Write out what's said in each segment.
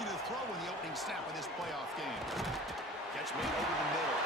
looking to throw in the opening snap of this playoff game. Catch made over the middle.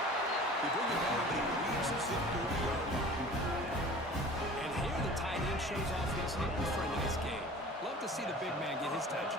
They bring it down, but he reads us at 30-yard line. And here the tight end shows off his hands for a nice game. Love to see the big man get his touches.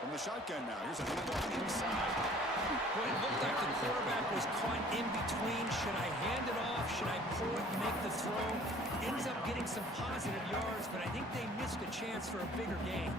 From the shotgun now, here's a handoff inside. Well, it looked like the quarterback was caught in between. Should I hand it off? Should I pull it and make the throw? Ends up getting some positive yards, but I think they missed a chance for a bigger gain.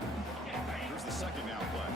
Here's the second down play.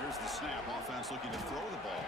Here's the snap. Offense looking to throw the ball.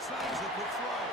Snags a quick throw.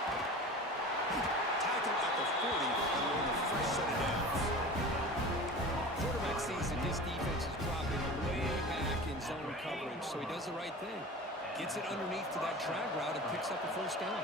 Tackle at the 40, and we're in a fresh set of downs. Quarterback sees that this defense is dropping way back in zone coverage, so he does the right thing. Gets it underneath to that drag route and picks up a first down.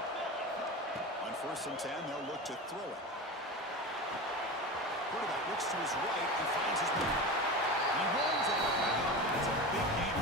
On 1st and 10, they'll look to throw it. Quarterback looks to his right and finds his man. He runs it. That's a big gain.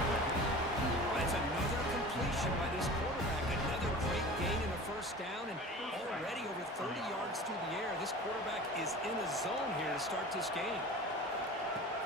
That's another completion by this quarterback. Another great gain in a first down, and already over 30 yards through the air. This quarterback is in a zone here to start this game.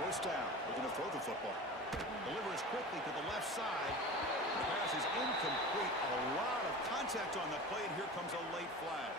First down. We're going to throw the football. Delivers quickly to the left side. The pass is incomplete. A lot of contact on the play, and here comes a late flag.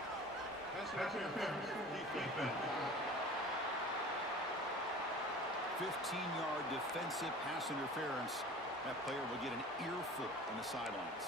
15-yard defensive pass interference. That player will get an earful on the sidelines.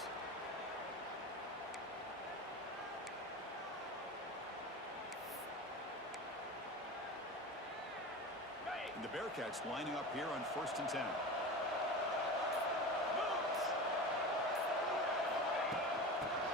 And the Bearcats lining up here on 1st and 10.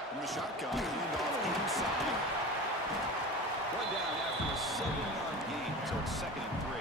From the shotgun, handoff inside. One down after a 7-yard gain, so it's 2nd and 3.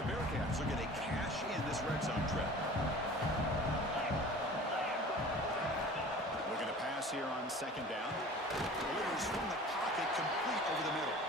The Bearcats are going to cash in this red zone trip. Looking to pass here on 2nd down. Delivers from the pocket, complete over the middle.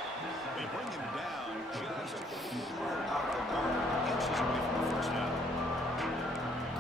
They bring him down just short of the mark, inches away from the first down.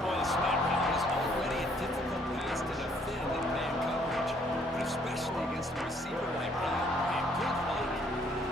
Boy, the snap route is already a difficult pass to defend in man coverage, but especially against a receiver like that. And good luck.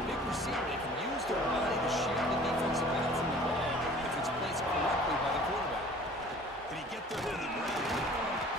Big receiver, they can use their body to shield the defensive back from the ball if it's placed correctly by the quarterback. Can he get there to the ground?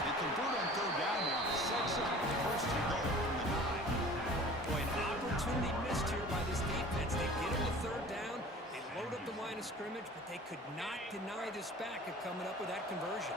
They convert on 3rd down now. Sets up the first and goal from the 9. Boy, an opportunity missed here by this defense. They get him to 3rd down. They load up the line of scrimmage, but they could not deny this back of coming up with that conversion.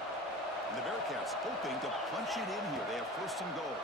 And the Bearcats hoping to punch it in here. They have 1st and goal.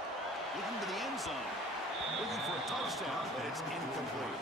Looking to the end zone. Looking for a touchdown, but it's incomplete.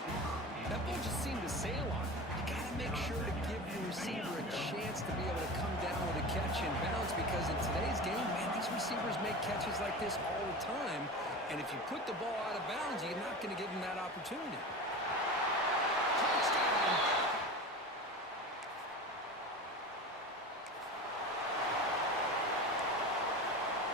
That ball just seemed to sail on. You got to make sure to give your receiver a chance to be able to come down with a catch and bounce, because in today's game, man, these receivers make catches like this all the time. And if you put the ball out of bounds, you're not going to give them that opportunity.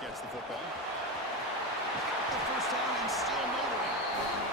Gets the football. The first down and still motoring.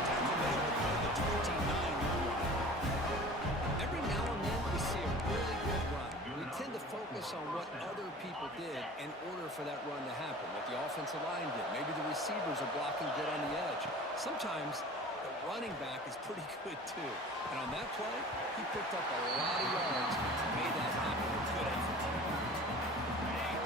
Tackle made at the 29-yard line. Every now and then we see a really good run. We tend to focus on what other people did in order for that run to happen. What the offensive line did. Maybe the receivers are blocking good on the edge. Sometimes the running back is pretty good too. And on that play, he picked up a lot of yards and made that happen with good effort.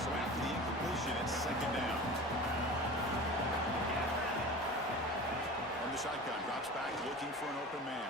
So after the incompletion, it's 2nd down. From the shotgun, drops back, looking for an open man.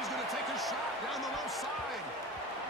He's going to take a shot down the left side.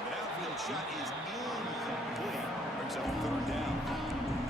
The downfield shot is incomplete. Brings up 3rd down.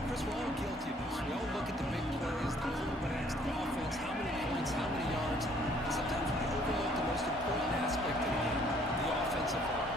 Chris, we're all guilty of this. We all look at the big plays, the quarterbacks, the offense, how many points, how many yards. And sometimes we overlook the most important aspect of the game, the offensive line.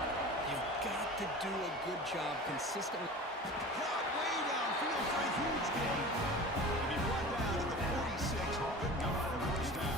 You've got to do a good job consistently. Caught way downfield for a huge gain. And he brought down to the 46. Good enough for the first down.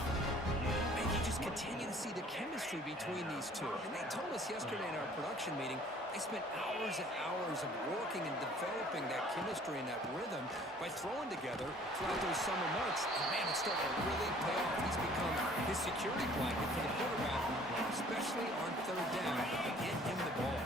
And you just continue to see the chemistry chemistry between these two. And they told us yesterday in our production meeting they spent hours and hours of working and developing that chemistry and that rhythm by throwing together throughout those summer months. And, man, it's starting to really pay off. He's become his security blanket for the quarterback, especially on third down. Get him the ball.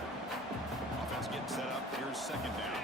Offense getting set up. Here's second down.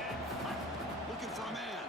Looking for a man.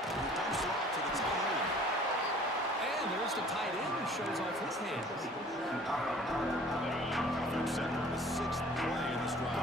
He dumps it off to the tight end. And there's the tight end who shows off his hands. Offense set for the 6th play in this drive.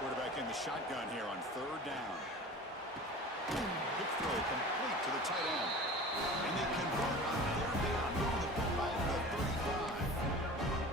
Quarterback in the shotgun here on third down. Quick throw complete to the tight end. And they convert on third down, moving the football to the 35.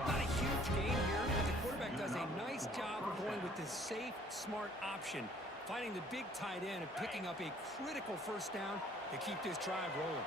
Not a huge gain here, but the quarterback does a nice job of going with the safe, smart option, finding the big tight end and picking up a critical first down to keep this drive rolling.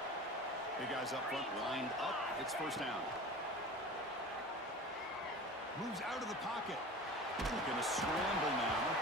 Big guys up front lined up. It's first down. Moves out of the pocket. Going to scramble now.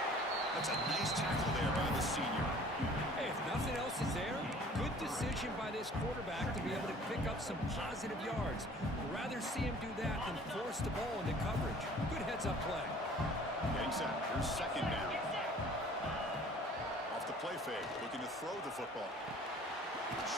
That's a nice tackle there by the senior. Hey, if nothing else is there, good decision by this quarterback to be able to pick up some positive yards. I'd rather see him do that than force the ball into coverage. Good heads-up play. Getting set. Here's second down. Off the play fake, looking to throw the football.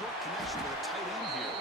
Short connection to the tight end here.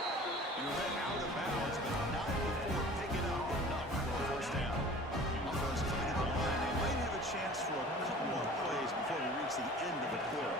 And read out of bounds, but not before picking up enough for a first down. Offense coming to the line. They might have a chance for a couple more plays before we reach the end of the quarter.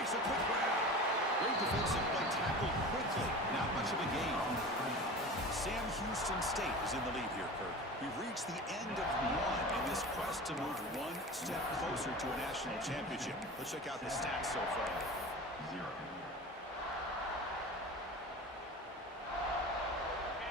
Makes a quick grab. Great defensive play, tackled quickly. Not much of a gain. Sam Houston State is in the lead here, Kirk. We've reached the end of one in this quest to move one step closer to a national championship. Let's check out the stats so far. 0.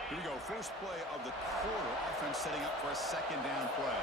Here we go. First play of the quarter. Offense setting up for a second down play.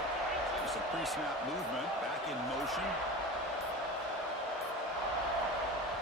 There's some pre-snap movement. Back in motion.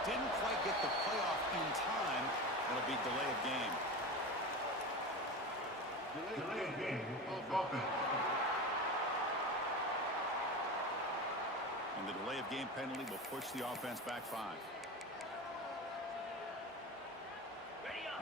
Didn't quite get the playoff in time. It'll be delay of game. Delay of game of offense. And the delay of game penalty will push the offense back 5.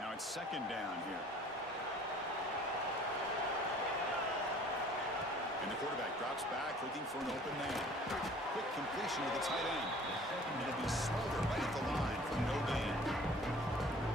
Now it's second down here. And the quarterback drops back, looking for an open man. Quick completion to the tight end. And it'll be Smolder right at the line for no gain.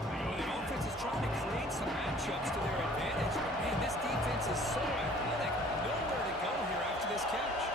Well, the offense is trying to create some matchups to their advantage. But, man, this defense is so athletic. Nowhere to go here after this catch.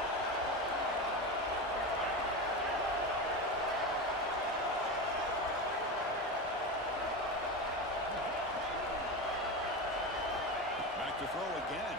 Back to throw again.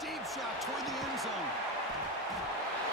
Deep shot toward the end zone.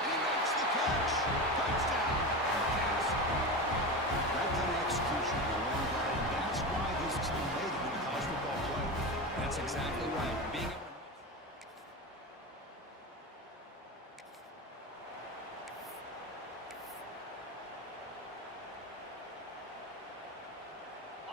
And he makes the catch. Touchdown. Pass. Right kind of execution. The long drive. That's why this team made it in the college football play. That's exactly right. Being able to...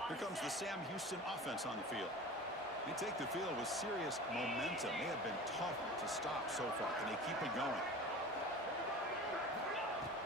Here comes the Sam Houston offense on the field. They take the field with serious momentum. They have been tough to stop so far. Can they keep it going?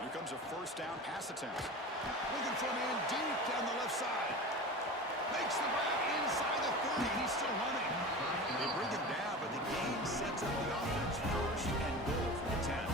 Here comes a first down pass attempt. Looking for a man deep down the left side. Makes the grab inside the 30. He's still running. They bring him down, but the game sets up the offense. First and goal for the 10.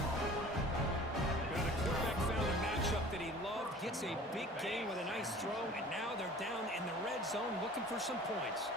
Well, the quarterback found a matchup that he loved, gets a big gain with a nice throw, and now they're down in the red zone looking for some points.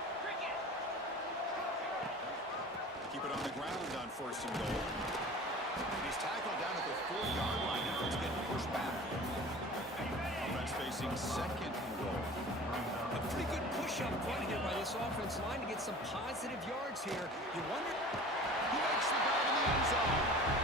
Keep it on the ground on first and goal. And he's tackled down at the 4-yard line. Defense getting pushed back. Offense facing second and goal. A pretty good push up front here by this offense line to get some positive yards here. You wonder... He makes the grab in the end zone.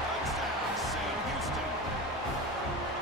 Touchdown, Sam Houston.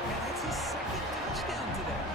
And that's his second touchdown today.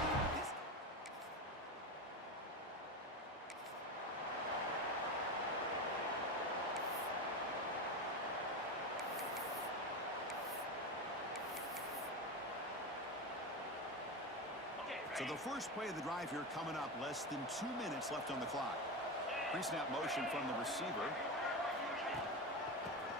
So the first play of the drive here coming up, less than 2 minutes left on the clock. Pre-snap motion from the receiver.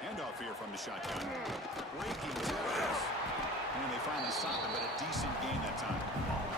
Handoff here from the shotgun. Breaking tackles. And they finally stop him, but a decent gain that time.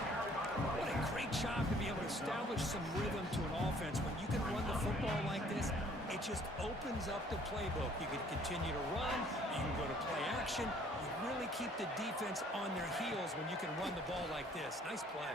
some rhythm to an offense. When you can run the football like this, it just opens up the playbook. You can continue to run. You can go to play action. You really keep the defense on their heels when you can run the ball like this. Nice play.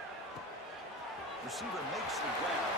Receiver makes the grab.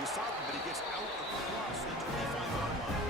He's stopped, but he gets out across the 25-yard line.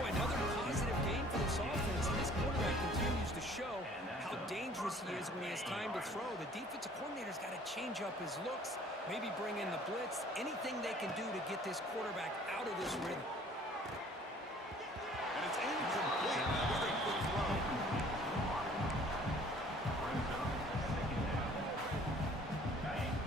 Boy, another positive game for this offense. And this quarterback continues to show how dangerous he is when he has time to throw. The defensive coordinator's got to change up his looks, maybe bring in the blitz, anything they can do to get this quarterback out of this rhythm. And it's incomplete. Very quick throw.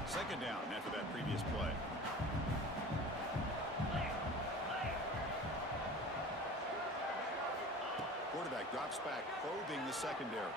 Second down after that previous play. Quarterback drops back, probing the secondary.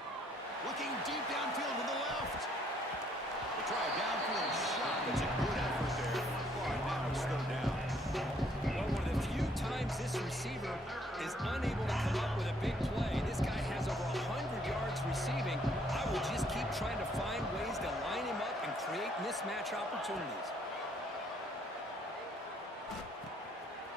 Looking deep downfield to the left. They try a downfield shot. It's a good effort there. But now it's third down. Well, one of the few times this receiver is unable to come up with a big play. This guy has over 100 yards receiving. I would just keep trying to find ways to line him up and create mismatch opportunities.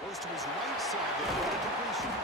Goes to his right side there for the completion.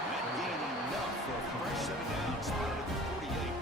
That gain enough for a fresh set of downs. Spotted at the 48.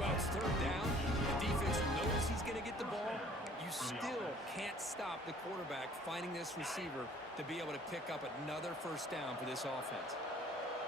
Well, it's third down. The defense knows he's going to get the ball. You still can't stop the quarterback finding this receiver to be able to pick up another first down for this offense.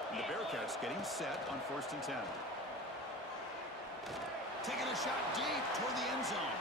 And the Bearcats getting set on 1st and 10. Taking a shot deep toward the end zone.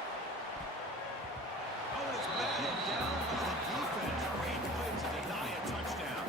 Oh, and it's batted down by the defense. Great play to deny a touchdown.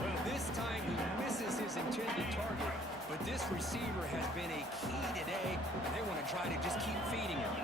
Well, this time he misses his intended target, but this receiver has been a key today, and they want to try to just keep feeding him.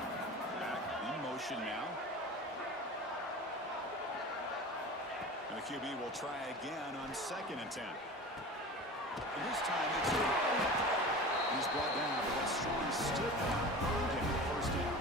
Back in motion now. And the QB will try again on 2nd and 10. And this time it's he's brought down, but that strong stiff earned him the first down.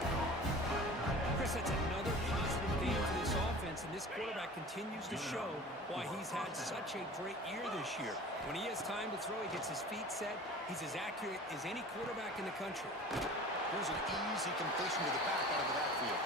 Chris, that's another positive game for this offense, and this quarterback continues to show why he's had such a great year this year. When he has time to throw, he gets his feet set. He's as accurate as any quarterback in the country. Here's an easy completion to the back out of the backfield.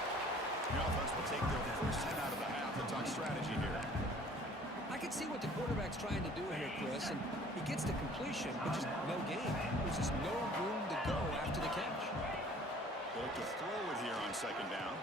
The offense will take their first 10 out of the half and talk strategy here. I can see what the quarterback's trying to do here, Chris, and he gets the completion, but just no gain. There's just no room to go after the catch. They'll look to throw it here on 2nd down.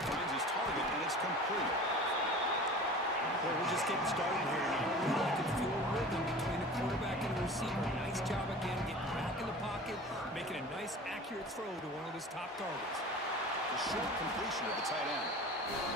Finds his target, and it's complete. Well, we're just getting started here. I can feel a rhythm between the quarterback and the receiver. Nice job again, getting back in the pocket, making a nice, accurate throw to one of his top targets. The short completion of the tight end.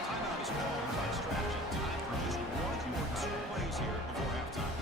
Timeout is called by strategy. Time for just 1 or 2 plays here before halftime.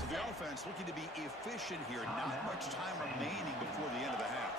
So the offense looking to be efficient here. Not much time remaining before the end of the half.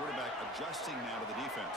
Quarterback adjusting now to the defense.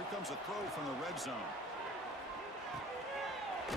Here comes a throw from the red zone.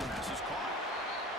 Pass is caught.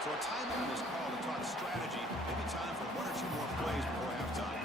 So a timeout is called to talk strategy. Maybe time for 1 or 2 more plays before halftime.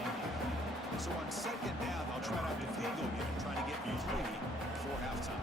So on 2nd down, they'll try out the field goal unit, trying to get 3 before halftime.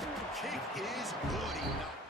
The kick is good. He knocked.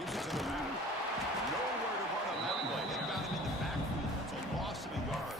Gives it to the back. Nowhere to run on that play. They found him in the backfield. It's a loss of a yard.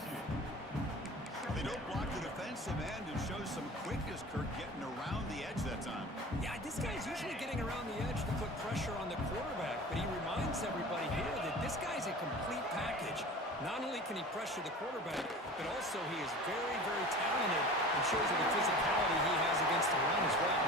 They don't block the defensive end and show some quickness, Kirk, getting around the edge that time. Yeah, this guy's usually getting around the edge to put pressure on the quarterback, but he reminds everybody here that this guy's a complete package. Not only can he pressure the quarterback, but also he is very, very talented and shows you the physicality he has against the run as well.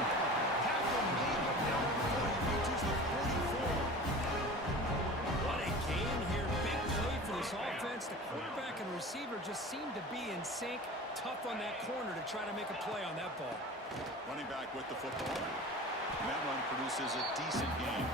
Tackle made, but now he reaches the 44. What a gain here. Big play for this offense. The quarterback and receiver just seem to be in sync. Tough on that corner to try to make a play on that ball. Running back with the football. And that run produces a decent gain.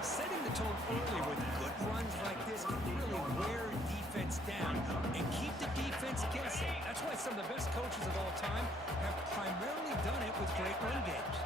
Setting the tone early with good runs like this can really wear defense down and keep the defense guessing. That's why some of the best coaches of all time have primarily done it with great run games.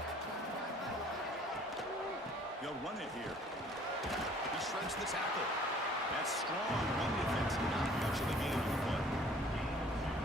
They'll run it here. He shreds the tackle. That's strong run defense. Not much of a gain on the play.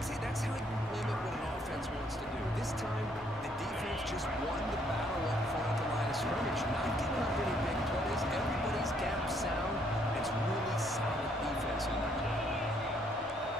See, that's how you limit what an offense wants to do. This time, the defense just won the battle up front at the line of scrimmage. Not giving up any big plays. Everybody's gap sound. It's really solid defense on that play.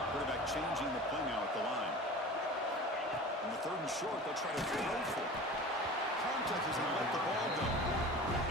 Quarterback changing the play now at the line. In the third and short, they'll try to throw for it. Contact is going to let the ball go.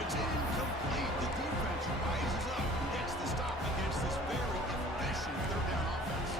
It's incomplete. The defense rises up, gets the stop against this very efficient third down offense.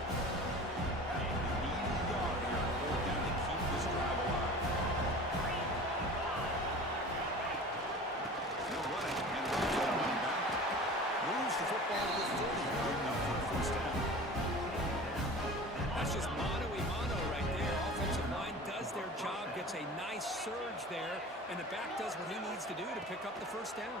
That's just mano-a-mano right there. Offensive line does their job, gets a nice surge there, and the back does what he needs to do to pick up the first down.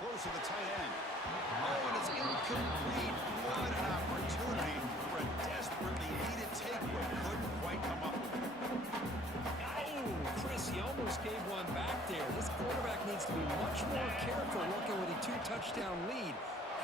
Throws to the tight end. Oh, and it's incomplete. What an opportunity for a desperately needed takeaway. Couldn't quite come up with it. Oh, Chris, he almost gave one back there. This quarterback needs to be much more careful working with a 2-touchdown lead.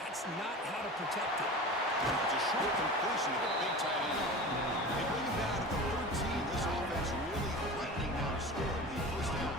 That's not how to protect it. It's a short completion of a big tight end. They bring him down to the 13. This offense really threatening now to score the first down.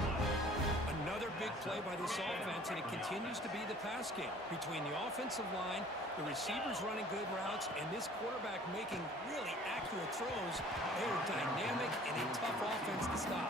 Another big play by this offense, and it continues to be the pass game. Between the offensive line, the receivers running good routes, and this quarterback making really accurate throws, they are dynamic and a tough offense to stop.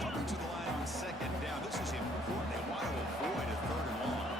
Coming to the line on second down. This is important. They want to avoid a third and long.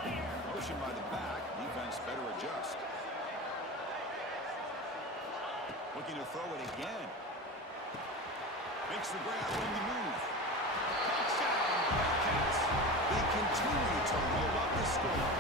Motion by the back. Defense better adjust. Looking to throw it again. Makes the grab on the move. Touchdown, Bearcats. They continue to roll up the score.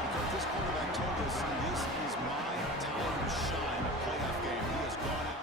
Because this quarterback told us this is my time to shine. A playoff game. He has gone out.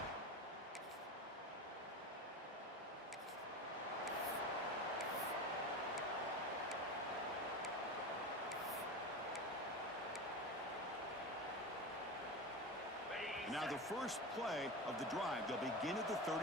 Now the first play of the drive, they'll begin at the 38.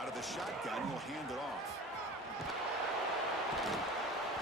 Out of the shotgun, he'll hand it off.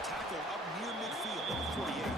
Tackle up near midfield at the 48.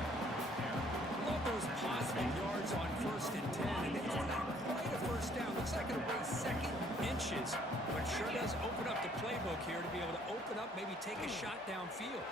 Love those possible yards on 1st and 10, and it's not quite a first down. Looks like it'll be second inches, but sure does open up the playbook here to be able to open up, maybe take a shot downfield.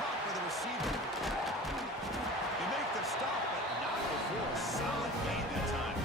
Caught for the receiver. They make the stop, but not before a solid gain that time.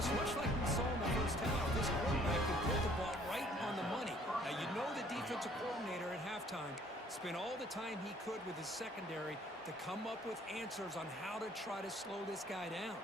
Just much like we saw in the first half, this quarterback can put the ball right on the money. Now, you know the defensive coordinator at halftime spent all the time he could with his secondary to come up with answers on how to try to slow this guy down.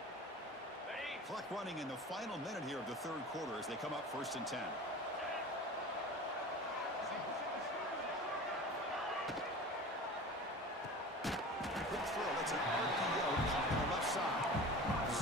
Clock running in the final minute here of the third quarter as they come up 1st and 10. It's an RPO caught on the left side.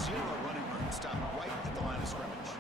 Zero running room. Stop right at the line of scrimmage.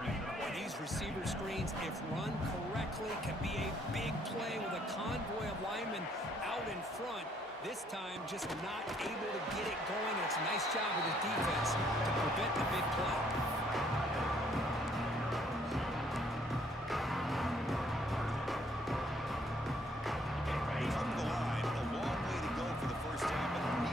Boy, these receiver screens, if run correctly, can be a big play with a convoy of linemen out in front. This time, just not able to get it going. It's a nice job of the defense to prevent the big play.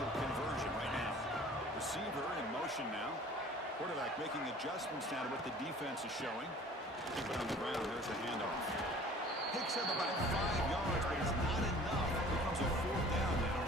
Conversion right now. Receiver in motion now. Quarterback making adjustments now to what the defense is showing. Keep it on the ground. There's a handoff. Picks up about 5 yards, but it's not enough. It becomes a 4th down now.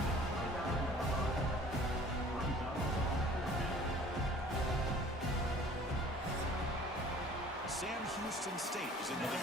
Sam Houston State is in the lead.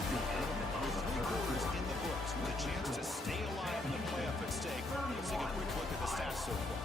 With 3 quarters in the books, with a chance to stay alive in the playoff at stake. Let's take a quick look at the stats so far.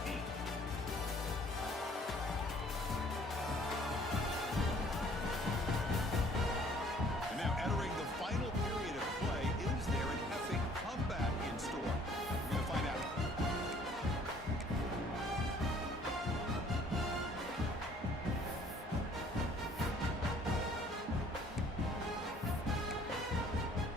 And now entering the final period of play, is there an epic comeback in store? We're going to find out.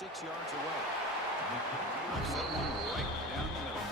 6 yards away. Knocks that one right down the middle.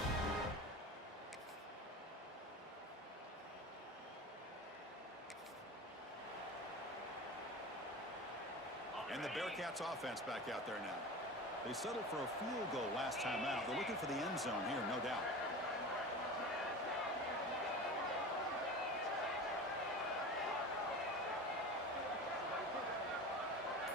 And the Bearcats offense back out there now. They settled for a field goal last time out. They're looking for the end zone here, no doubt.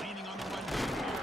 Leaning on the run game here.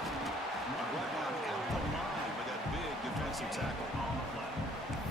Right on at the line with that big defensive tackle.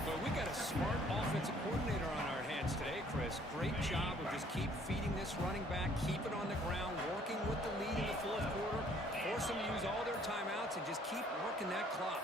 Well, we got a smart offensive coordinator on our hands today, Chris. Great job of just keep feeding this running back, keep it on the ground, working with the lead in the fourth quarter, force them to use all their timeouts, and just keep working that clock.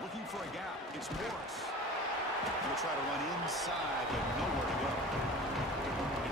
Looking for a gap. It's Morris. He'll try to run inside, but nowhere to go.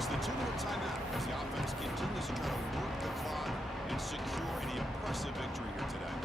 It's the 2-minute timeout as the offense continues to try to work the clock and secure an impressive victory here today.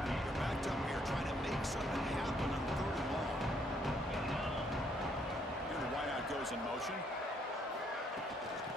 They're backed up here trying to make something happen on 3rd and long. Here the wideout goes in motion.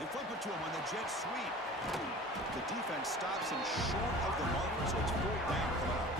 They flip it to him on the jet sweep. The defense stops him short of the marker, so it's 4th down coming up.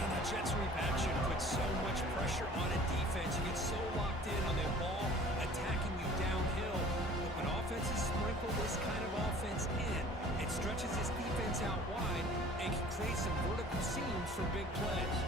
Man, that jet sweep action puts so much pressure on a defense. You get so locked in on their ball attacking you downhill. But when offenses sprinkle this kind of offense in, it stretches this defense out wide and can create some vertical seams for big plays.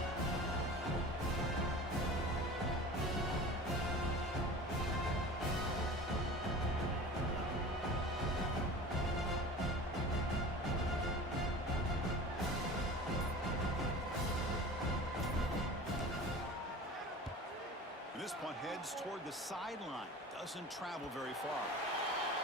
This punt heads toward the sideline. Doesn't travel very far.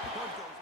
The punt goes.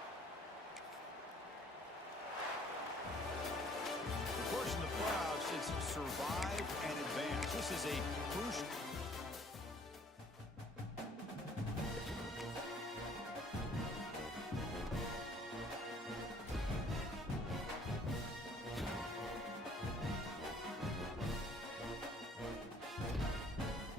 The course in the playoffs is survive and advance. This is a crucial.